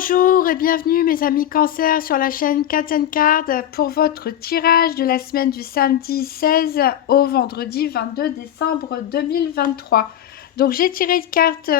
Bonjour et bienvenue mes amis Cancer sur la chaîne Cat Card pour votre tirage de la semaine du samedi 16 au vendredi 22 décembre 2023. Donc j'ai tiré une carte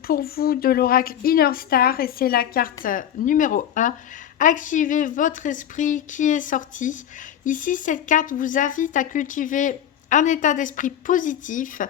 pour vous de l'oracle Inner Star et c'est la carte numéro 1. Activez votre esprit qui est sorti. Ici cette carte vous invite à cultiver un état d'esprit positif.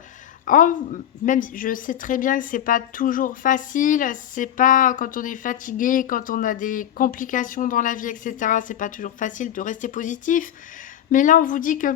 Même je sais très bien que c'est pas toujours facile, c'est pas quand on est fatigué, quand on a des complications dans la vie, etc. C'est pas toujours facile de rester positif. Mais là, on vous dit que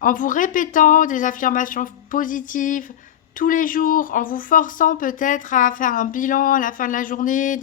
en vous répétant des affirmations positives tous les jours, en vous forçant peut-être à faire un bilan à la fin de la journée,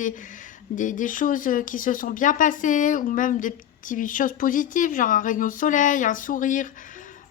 des choses qui se sont bien passées, ou même des petites choses positives, genre un rayon de soleil, un sourire,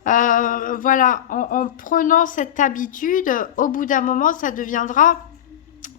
voilà, en prenant cette habitude, au bout d'un moment, ça deviendra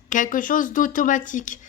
quelque chose d'automatique.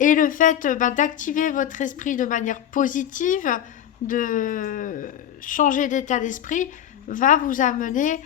Et le fait d'activer votre esprit de manière positive, de changer d'état d'esprit, va vous amener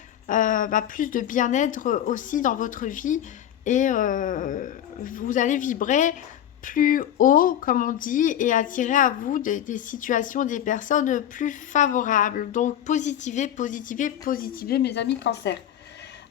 plus de bien-être aussi dans votre vie et vous allez vibrer plus haut, comme on dit, et attirer à vous des situations, des personnes plus favorables. Donc positivez, positivez, positivez, mes amis Cancer.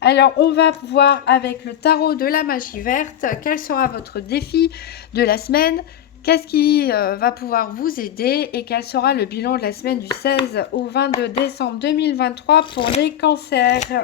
Alors, on va voir avec le tarot de la magie verte, quel sera votre défi de la semaine, qu'est-ce qui va pouvoir vous aider et quel sera le bilan de la semaine du 16 au 22 décembre 2023 pour les cancers.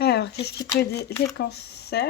Alors, qu'est-ce qui peut aider les cancers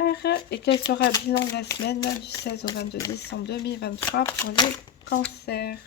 et quel sera le bilan de la semaine du 16 au 22 décembre 2023 pour les cancers?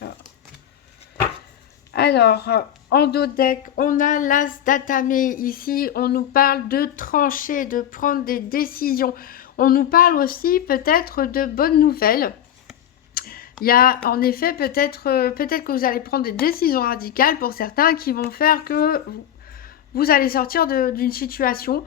Alors, en dos de deck, on a l'As d'Atamé. Ici, on nous parle de trancher, de prendre des décisions. On nous parle aussi peut-être de bonnes nouvelles. Il y a en effet peut-être que vous allez prendre des décisions radicales pour certains qui vont faire que vous allez sortir d'une situation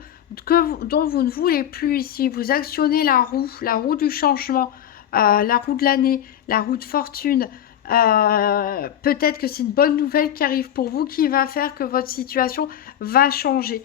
dont vous ne voulez plus ici. Vous actionnez la roue du changement, la roue de l'année, la roue de fortune. Peut-être que c'est une bonne nouvelle qui arrive pour vous qui va faire que votre situation va changer.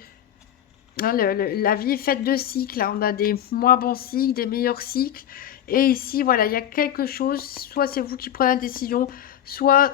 Hein, la vie est faite de cycles. Hein. On a des moins bons cycles, des meilleurs cycles. Et ici, voilà, il y a quelque chose. Soit c'est vous qui prenez la décision, soit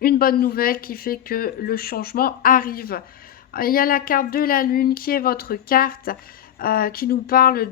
une bonne nouvelle qui fait que le changement arrive. Il y a la carte de la lune qui est votre carte qui nous parle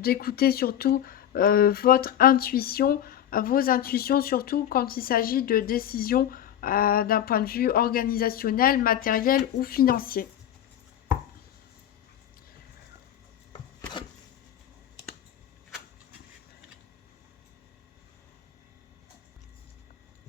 d'écouter surtout votre intuition, vos intuitions surtout quand il s'agit de décisions d'un point de vue organisationnel, matériel ou financier.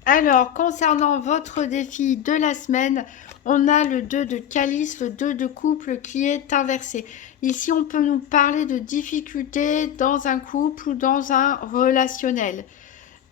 Alors, concernant votre défi de la semaine, on a le 2 de calice, le 2 de couple qui est inversé. Ici, on peut nous parler de difficultés dans un couple ou dans un relationnel.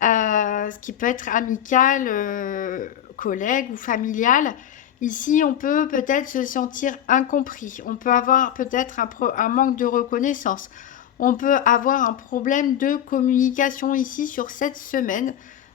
Ce qui peut être amical, collègue ou familial. Ici, on peut peut-être se sentir incompris. On peut avoir peut-être un manque de reconnaissance. On peut avoir un problème de communication ici sur cette semaine.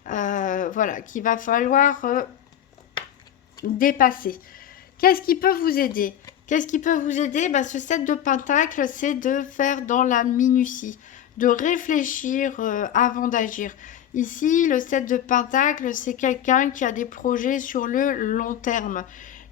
Voilà, qu'il va falloir dépasser. Qu'est-ce qui peut vous aider? Qu'est-ce qui peut vous aider? Ce 7 de pentacle, c'est de faire dans la minutie, de réfléchir avant d'agir. Ici, le 7 de pentacle, c'est quelqu'un qui a des projets sur le long terme,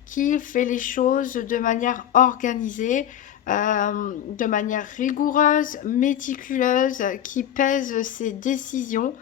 qui fait les choses de manière organisée, de manière rigoureuse, méticuleuse, qui pèse ses décisions,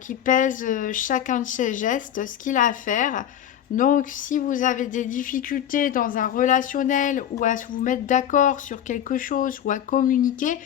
qui pèse chacun de ses gestes, ce qu'il a à faire. Donc, si vous avez des difficultés dans un relationnel ou à vous mettre d'accord sur quelque chose ou à communiquer,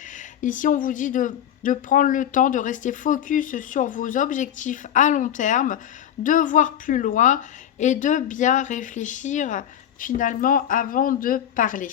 ici on vous dit de prendre le temps de rester focus sur vos objectifs à long terme, de voir plus loin et de bien réfléchir finalement avant de parler.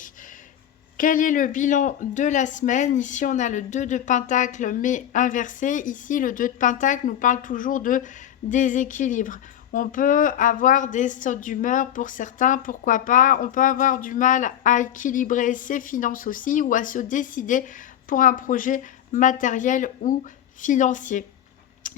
Quel est le bilan de la semaine? Ici, on a le 2 de pentacle, mais inversé. Ici, le 2 de pentacle nous parle toujours de déséquilibre. On peut avoir des sautes d'humeur pour certains, pourquoi pas. On peut avoir du mal à équilibrer ses finances aussi ou à se décider pour un projet matériel ou financier.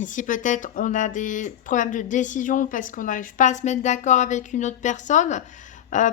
Ici, peut-être, on a des problèmes de décision parce qu'on n'arrive pas à se mettre d'accord avec une autre personne.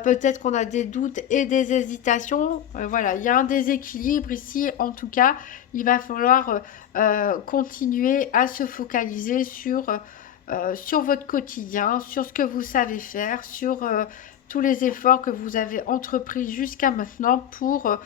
Peut-être qu'on a des doutes et des hésitations. Voilà, il y a un déséquilibre ici. En tout cas, il va falloir continuer à se focaliser sur votre quotidien, sur ce que vous savez faire, sur tous les efforts que vous avez entrepris jusqu'à maintenant pour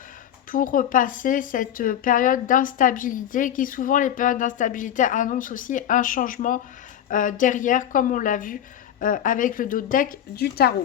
passer cette période d'instabilité qui souvent les périodes d'instabilité annoncent aussi un changement derrière comme on l'a vu avec le dos de deck du tarot.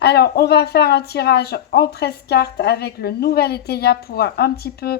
Alors on va faire un tirage en 13 cartes avec le nouvel Eteia pour voir un petit peu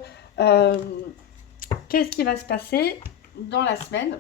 qu'est-ce qui va se passer dans la semaine.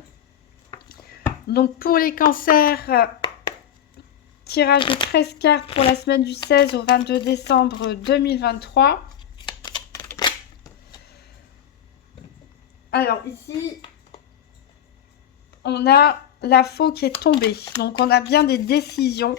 Donc pour les cancers, tirage de 13 cartes pour la semaine du 16 au 22 décembre 2023. Alors ici, on a la faux qui est tombée. Donc on a bien des décisions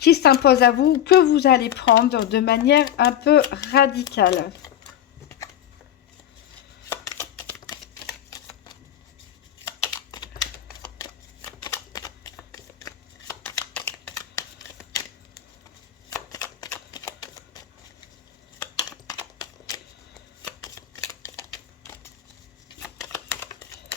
qui s'imposent à vous, que vous allez prendre de manière un peu radicale.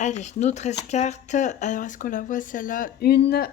Allez, nos 13 cartes. Alors, est-ce qu'on la voit celle-là? 1,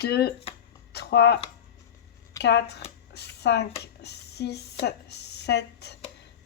2, 3, 4, 5, 6, 7,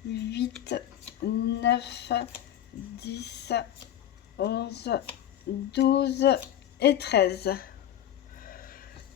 8, 9, 10, 11, 12 et 13.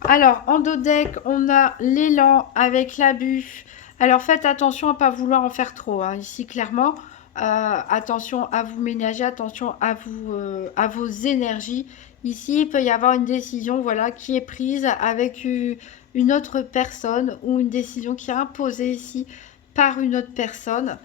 Alors, en dos deck, on a l'élan avec l'abus. Alors, faites attention à ne pas vouloir en faire trop, hein, ici, clairement. Attention à vous ménager, attention à vos énergies. Ici, il peut y avoir une décision voilà, qui est prise avec une autre personne ou une décision qui est imposée ici par une autre personne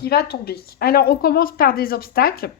qui va tomber. Alors, on commence par des obstacles.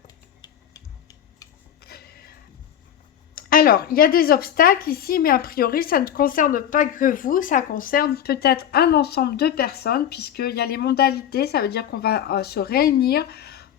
Alors, il y a des obstacles ici, mais a priori, ça ne concerne pas que vous, ça concerne peut-être un ensemble de personnes, puisqu'il y a les modalités, ça veut dire qu'on va se réunir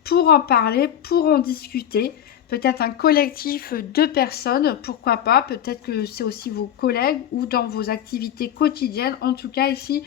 pour en parler, pour en discuter. Peut-être un collectif de personnes, pourquoi pas, peut-être que c'est aussi vos collègues ou dans vos activités quotidiennes. En tout cas, ici,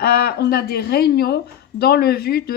on a des réunions dans le but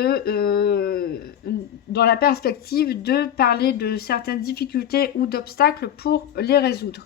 dans la perspective de parler de certaines difficultés ou d'obstacles pour les résoudre.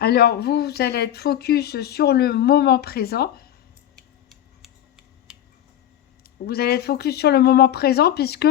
Alors, vous allez être focus sur le moment présent. Vous allez être focus sur le moment présent puisque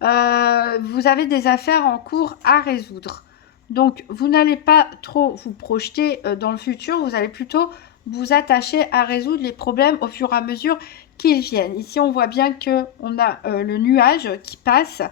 vous avez des affaires en cours à résoudre. Donc, vous n'allez pas trop vous projeter dans le futur. Vous allez plutôt vous attacher à résoudre les problèmes au fur et à mesure qu'ils viennent. Ici, on voit bien qu'on a le nuage qui passe.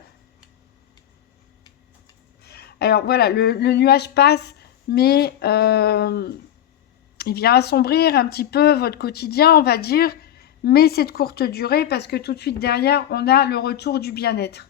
Alors, voilà, le nuage passe, mais il vient assombrir un petit peu votre quotidien, on va dire. Mais c'est de courte durée parce que tout de suite derrière, on a le retour du bien-être.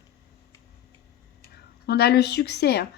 On a le succès. Hein.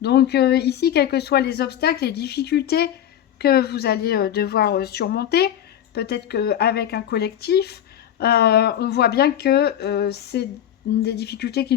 Donc ici, quels que soient les obstacles, les difficultés que vous allez devoir surmonter, peut-être qu'avec un collectif, on voit bien que c'est des difficultés qui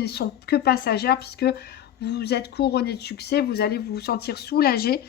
ne sont que passagères puisque vous êtes couronné de succès, vous allez vous sentir soulagé.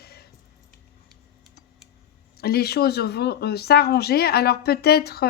Les choses vont s'arranger. Alors peut-être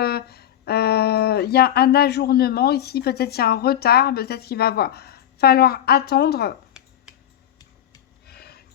il y a un ajournement ici, peut-être il y a un retard, peut-être qu'il va falloir attendre.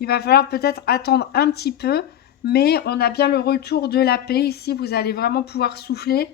Il va falloir peut-être attendre un petit peu, mais on a bien le retour de la paix. Ici, vous allez vraiment pouvoir souffler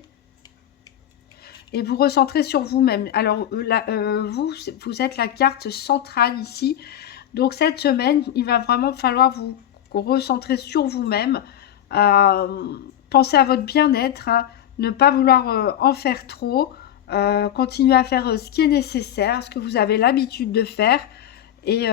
et vous recentrer sur vous-même. Alors, vous êtes la carte centrale ici. Donc, cette semaine, il va vraiment falloir vous recentrer sur vous-même. Pensez à votre bien-être, hein, ne pas vouloir en faire trop. Continuez à faire ce qui est nécessaire, ce que vous avez l'habitude de faire. et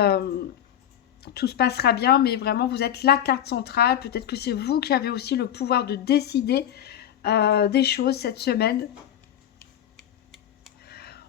tout se passera bien, mais vraiment vous êtes la carte centrale. Peut-être que c'est vous qui avez aussi le pouvoir de décider des choses cette semaine.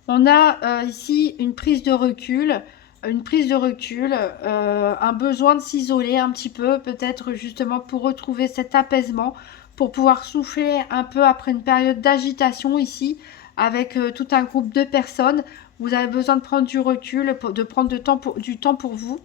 On a ici une prise de recul, un besoin de s'isoler un petit peu, peut-être justement pour retrouver cet apaisement, pour pouvoir souffler un peu après une période d'agitation ici, avec tout un groupe de personnes. Vous avez besoin de prendre du recul, de prendre du temps pour vous.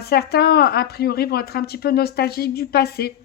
Certains, a priori, vont être un petit peu nostalgiques du passé.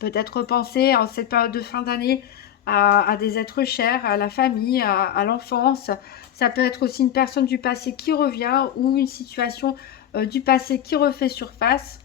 Peut-être repenser en cette période de fin d'année à des êtres chers, à la famille, à l'enfance. Ça peut être aussi une personne du passé qui revient ou une situation du passé qui refait surface.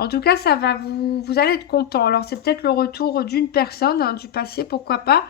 En tout cas, ça va vous allez être content. Alors, c'est peut-être le retour d'une personne hein, du passé, pourquoi pas,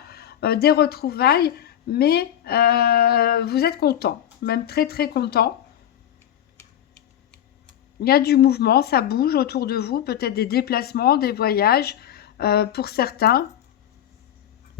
des retrouvailles, mais vous êtes content, même très très content. Il y a du mouvement, ça bouge autour de vous, peut-être des déplacements, des voyages pour certains.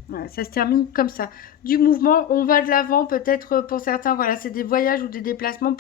Ouais, ça se termine comme ça. Du mouvement, on va de l'avant, peut-être pour certains, voilà, c'est des voyages ou des déplacements.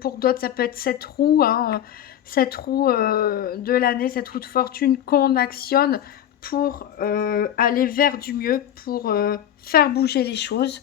Pour d'autres, ça peut être cette roue, hein, cette roue de l'année, cette roue de fortune qu'on actionne pour aller vers du mieux, pour faire bouger les choses.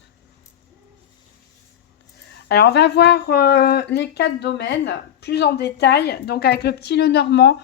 Alors, on va voir les 4 domaines plus en détail. Donc, avec le petit Lenormand,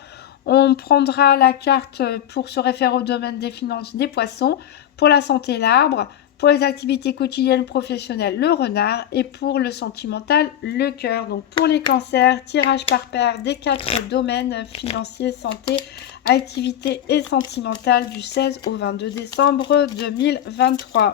on prendra la carte pour se référer au domaine des finances des poissons, pour la santé l'arbre, pour les activités quotidiennes professionnelles le renard et pour le sentimental le cœur. Donc, pour les cancers, tirage par paire des 4 domaines financiers, santé, activité et sentimentale du 16 au 22 décembre 2023.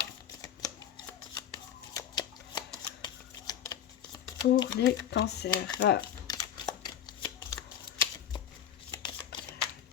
Pour les cancers.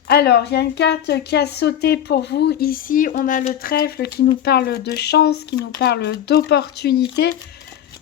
Alors, il y a une carte qui a sauté pour vous. Ici, on a le trèfle qui nous parle de chance, qui nous parle d'opportunité.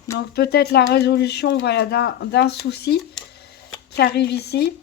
Donc, peut-être la résolution voilà, d'un souci qui arrive ici.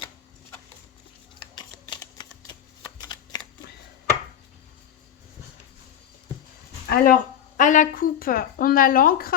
Alors, à la coupe, on a l'encre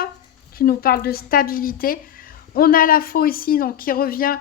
qui nous parle de stabilité. On a la faux ici, donc qui revient.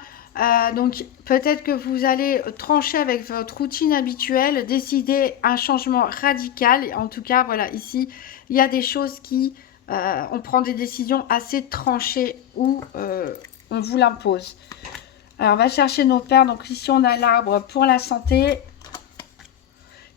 Donc, peut-être que vous allez trancher avec votre routine habituelle, décider un changement radical. En tout cas, voilà, ici, il y a des choses qui... on prend des décisions assez tranchées ou on vous l'impose. Alors, on va chercher nos paires. Donc, ici, on a l'arbre pour la santé.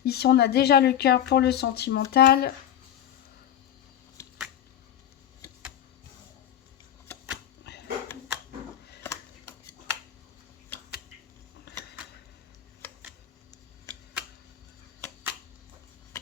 Ici, on a déjà le cœur pour le sentimental.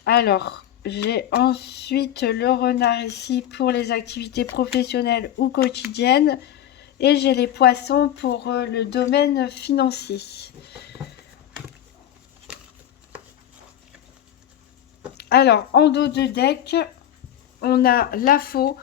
Alors, j'ai ensuite le renard ici pour les activités professionnelles ou quotidiennes. Et j'ai les poissons pour le domaine financier. Alors, en dos de deck, on a la faux,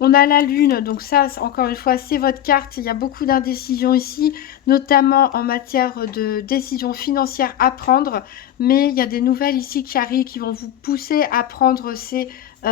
on a la lune. Donc ça, encore une fois, c'est votre carte. Il y a beaucoup d'indécisions ici, notamment en matière de décisions financières à prendre. Mais il y a des nouvelles ici qui arrivent qui vont vous pousser à prendre ces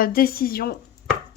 décisions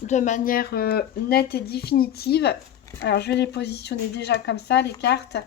de manière nette et définitive. Alors, je vais les positionner déjà comme ça, les cartes.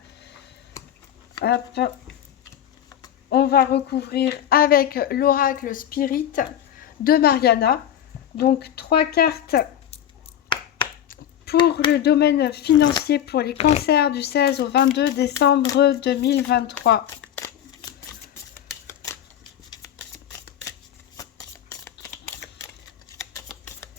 Hop. On va recouvrir avec l'oracle Spirit de Mariana. Donc, 3 cartes pour le domaine financier pour les cancers du 16 au 22 décembre 2023.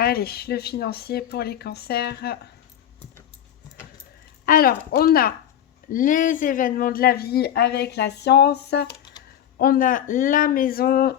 Allez, le financier pour les cancers. Alors, on a les événements de la vie avec la science. On a la maison.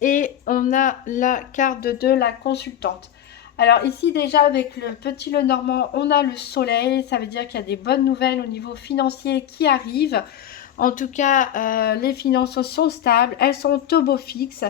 Et on a la carte de la consultante. Alors ici déjà avec le petit Lenormand, on a le soleil. Ça veut dire qu'il y a des bonnes nouvelles au niveau financier qui arrivent. En tout cas, les finances sont stables. Elles sont au beau fixe.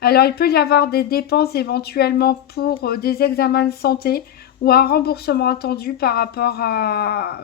Alors, il peut y avoir des dépenses éventuellement pour des examens de santé ou un remboursement attendu par rapport à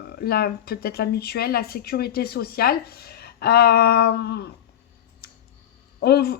peut-être la mutuelle, la sécurité sociale. Euh,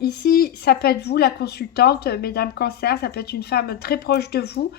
ici, ça peut être vous, la consultante, mesdames Cancer, ça peut être une femme très proche de vous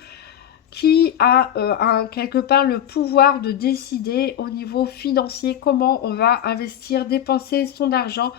qui a quelque part le pouvoir de décider au niveau financier comment on va investir, dépenser son argent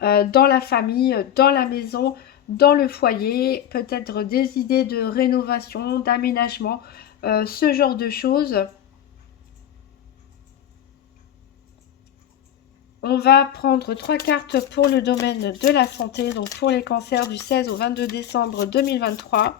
dans la famille, dans la maison, dans le foyer, peut-être des idées de rénovation, d'aménagement, ce genre de choses. On va prendre 3 cartes pour le domaine de la santé, donc pour les cancers du 16 au 22 décembre 2023.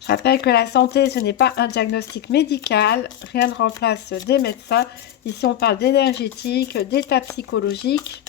Je rappelle que la santé, ce n'est pas un diagnostic médical, rien ne remplace des médecins. Ici, on parle d'énergétique, d'état psychologique.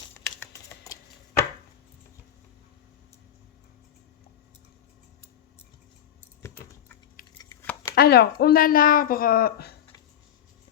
Alors, on a l'arbre,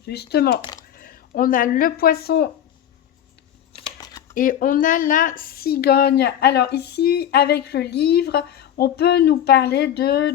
justement, on a le poisson et on a la cigogne. Alors ici, avec le livre, on peut nous parler de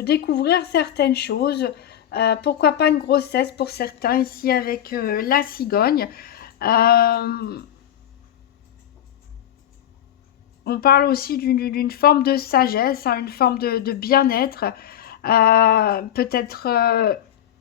découvrir certaines choses. Pourquoi pas une grossesse pour certains, ici avec la cigogne. On parle aussi d'une forme de sagesse, hein, une forme de bien-être. Peut-être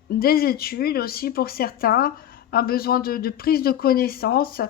des études aussi pour certains, un besoin de prise de connaissance,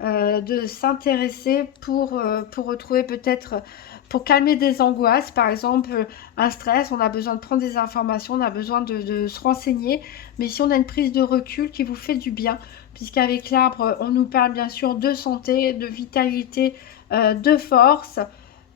de s'intéresser pour retrouver peut-être, pour calmer des angoisses, par exemple un stress, on a besoin de prendre des informations, on a besoin de se renseigner, mais si on a une prise de recul qui vous fait du bien, puisqu'avec l'arbre, on nous parle bien sûr de santé, de vitalité, de force.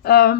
Euh,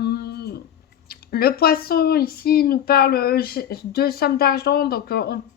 le poisson, ici, nous parle de somme d'argent. Donc,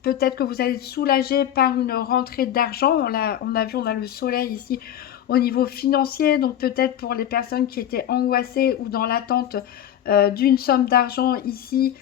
peut-être que vous allez être soulagé par une rentrée d'argent. On a vu, on a le soleil ici au niveau financier. Donc, peut-être pour les personnes qui étaient angoissées ou dans l'attente d'une somme d'argent ici,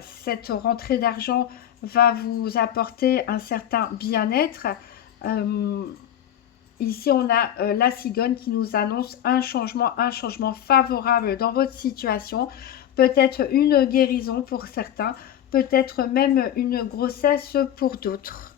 cette rentrée d'argent va vous apporter un certain bien-être. Ici, on a la cigogne qui nous annonce un changement favorable dans votre situation. Peut-être une guérison pour certains, peut-être même une grossesse pour d'autres.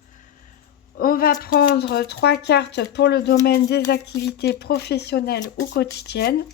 On va prendre 3 cartes pour le domaine des activités professionnelles ou quotidiennes.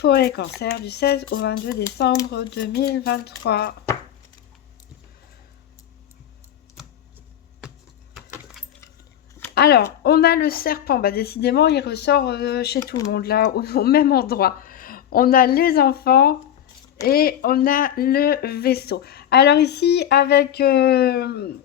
Pour les cancers du 16 au 22 décembre 2023. Alors, on a le serpent. Bah, décidément, il ressort chez tout le monde, là, au même endroit. On a les enfants et on a le vaisseau. Alors ici, avec le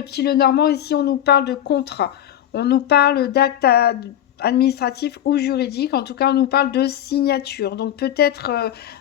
petit Lenormand, ici, on nous parle de contrat. On nous parle d'actes administratifs ou juridiques. En tout cas, on nous parle de signature. Donc, peut-être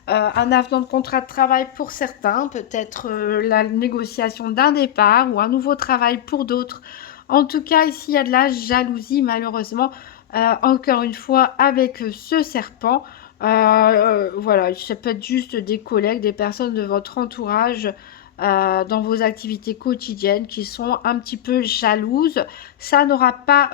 un avenant de contrat de travail pour certains. Peut-être la négociation d'un départ ou un nouveau travail pour d'autres. En tout cas, ici, il y a de la jalousie, malheureusement. Encore une fois, avec ce serpent. Voilà, ça peut être juste des collègues, des personnes de votre entourage dans vos activités quotidiennes qui sont un petit peu jalouses. Ça n'aura pas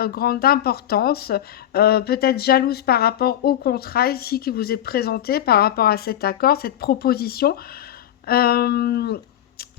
grande importance. Peut-être jalouse par rapport au contrat ici qui vous est présenté par rapport à cet accord, cette proposition.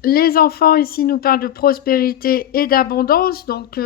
Les enfants ici nous parlent de prospérité et d'abondance. Donc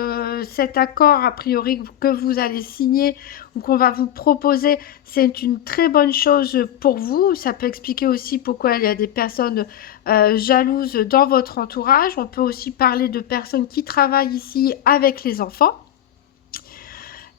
cet accord a priori que vous allez signer ou qu'on va vous proposer, c'est une très bonne chose pour vous. Ça peut expliquer aussi pourquoi il y a des personnes jalouses dans votre entourage. On peut aussi parler de personnes qui travaillent ici avec les enfants.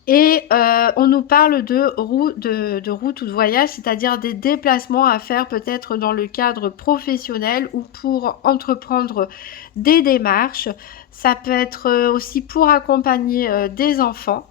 Et on nous parle de route ou de voyage, c'est-à-dire des déplacements à faire peut-être dans le cadre professionnel ou pour entreprendre des démarches. Ça peut être aussi pour accompagner des enfants.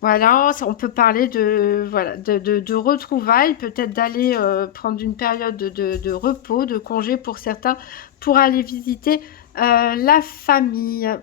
Voilà, on peut parler de retrouvailles, peut-être d'aller prendre une période de repos, de congé pour certains, pour aller visiter la famille.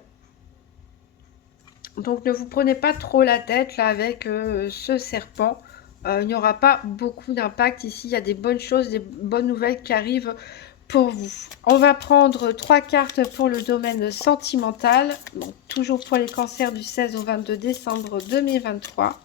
Donc ne vous prenez pas trop la tête là avec ce serpent. Il n'y aura pas beaucoup d'impact ici. Il y a des bonnes choses, des bonnes nouvelles qui arrivent pour vous. On va prendre 3 cartes pour le domaine sentimental. Donc, toujours pour les cancers du 16 au 22 décembre 2023.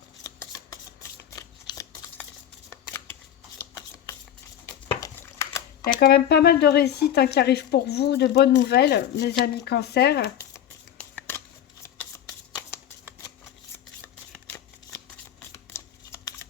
Il y a quand même pas mal de réussites qui arrivent pour vous, de bonnes nouvelles, mes amis cancers.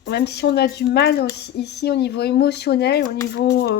Même si on a du mal aussi, ici au niveau émotionnel, au niveau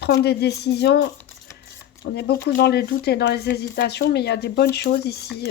prendre des décisions, on est beaucoup dans les doutes et dans les hésitations, mais il y a des bonnes choses ici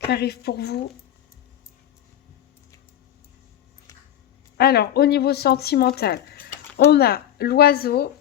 qui arrivent pour vous. Alors, au niveau sentimental, on a l'oiseau,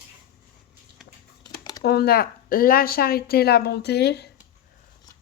on a la charité, la bonté,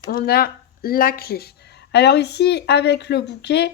on a la clé. Alors ici, avec le bouquet,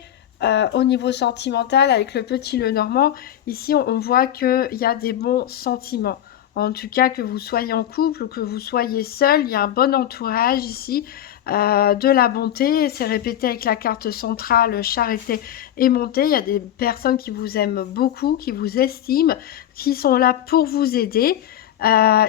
au niveau sentimental, avec le petit Lenormand, ici on voit qu'il y a des bons sentiments. En tout cas, que vous soyez en couple ou que vous soyez seul, il y a un bon entourage ici, de la bonté. C'est répété avec la carte centrale, charité et bonté. Il y a des personnes qui vous aiment beaucoup, qui vous estiment, qui sont là pour vous aider.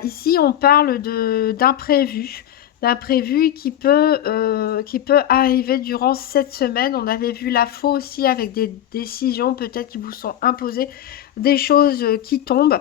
Ici, on parle d'imprévu. D'imprévu qui peut arriver durant cette semaine. On avait vu la faux aussi avec des décisions peut-être qui vous sont imposées, des choses qui tombent.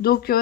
Donc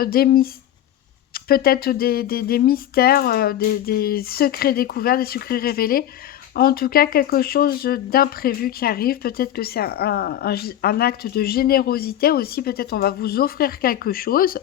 peut-être des mystères, des secrets découverts, des secrets révélés. En tout cas, quelque chose d'imprévu qui arrive. Peut-être que c'est un acte de générosité aussi. Peut-être on va vous offrir quelque chose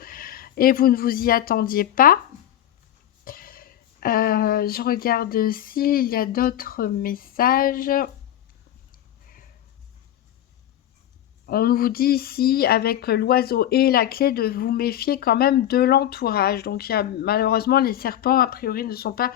et vous ne vous y attendiez pas. Je regarde s'il y a d'autres messages. On vous dit ici, avec l'oiseau et la clé, de vous méfier quand même de l'entourage. Donc, il y a, malheureusement, les serpents, a priori, ne sont pas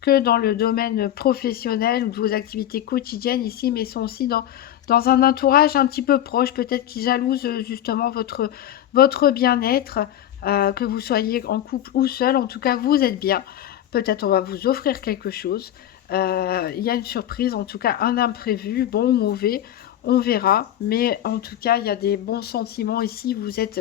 que dans le domaine professionnel ou de vos activités quotidiennes ici, mais sont aussi dans un entourage un petit peu proche, peut-être qui jalouse justement votre bien-être, que vous soyez en couple ou seul. En tout cas, vous êtes bien. Peut-être on va vous offrir quelque chose. Il y a une surprise, en tout cas un imprévu, bon ou mauvais, on verra. Mais en tout cas, il y a des bons sentiments ici. Vous êtes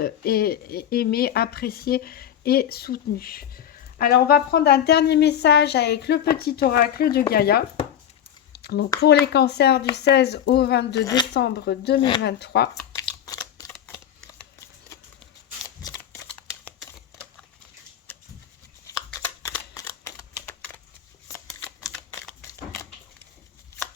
aimé, apprécié et soutenu. Alors, on va prendre un dernier message avec le petit oracle de Gaïa. Donc, pour les cancers du 16 au 22 décembre 2023.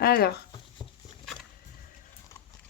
Alors,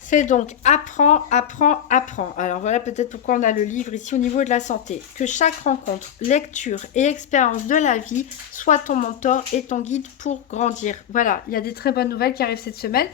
c'est donc apprends, apprends, apprends. Alors voilà peut-être pourquoi on a le livre ici au niveau de la santé. Que chaque rencontre, lecture et expérience de la vie soit ton mentor et ton guide pour grandir. Voilà, il y a des très bonnes nouvelles qui arrivent cette semaine.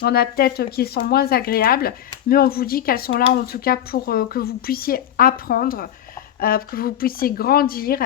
Il y en a peut-être qui sont moins agréables, mais on vous dit qu'elles sont là en tout cas pour que vous puissiez apprendre, que vous puissiez grandir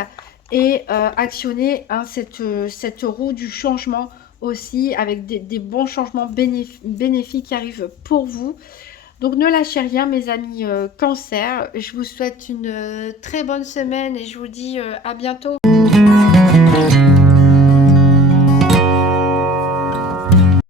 et actionner cette roue du changement aussi, avec des bons changements bénéfiques qui arrivent pour vous. Donc ne lâchez rien, mes amis cancer. Je vous souhaite une très bonne semaine et je vous dis à bientôt.